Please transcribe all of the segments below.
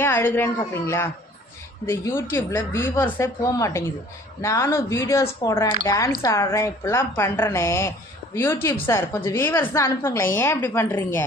ஏன் அழுகிறேன்னு பார்க்குறீங்களா? இந்த யூடியூப்பில் வியூவர்ஸே போக மாட்டேங்குது. நானும் வீடியோஸ் போடுறேன், டான்ஸ் ஆடுறேன், இப்படிலாம் பண்ணுறேனே. யூடியூப் சார் கொஞ்சம் வியூவர்ஸ் தான் அனுப்புங்களேன். ஏன் இப்படி பண்ணுறீங்க?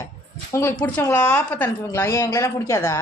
உங்களுக்கு பிடிச்சவங்களா பார்த்து அனுப்புவீங்களா? ஏன் எங்களெல்லாம் பிடிக்காதா?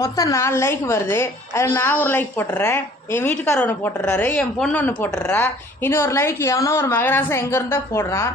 மொத்தம் 4 லைக் வருது. அதில் நான் ஒரு லைக் போட்டுடுறேன், என் வீட்டுக்காரர் ஒன்று போட்டுடுறாரு, என் பொண்ணு ஒன்று போட்டுடுறா, இன்னொரு லைக் எவனோ ஒரு மகராசம் எங்கே இருந்தால் போடுறான்.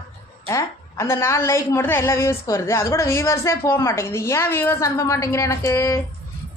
அந்த 4 லைக் மட்டும் தான் எல்லா வியூவர்ஸ்க்கு வருது. அது கூட வியூவர்ஸே போக மாட்டேங்குது. ஏன் வியூவர்ஸ் அனுப்ப மாட்டேங்கிறேன்? எனக்கு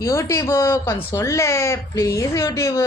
யூடியூபு கொஞ்சம் சொல்லு ப்ளீஸ். யூடியூபு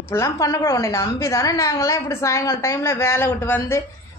இப்படிலாம் பண்ணக்கூடாது. உன்னை நம்பி தானே நாங்களாம் இப்படி சாயங்காலம் டைமில் வேலை விட்டு வந்து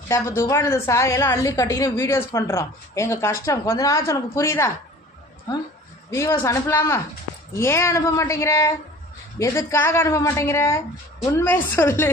டப்பு துபானது சாயெல்லாம் அள்ளி கட்டிக்கின்னு வீடியோஸ் பண்ணுறோம். எங்கள் கஷ்டம் கொஞ்ச நாளாச்சும் உனக்கு புரியுதா? வியூவர்ஸ் அனுப்பலாமா? ஏன் அனுப்ப மாட்டேங்கிற? எதுக்காக அனுப்ப மாட்டேங்கிற? உண்மையை சொல்லு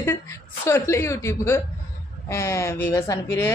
சொல்லு. யூடியூப்பு வியூவர்ஸ் அனுப்பிடு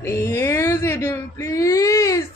ப்ளீஸ். YouTube please.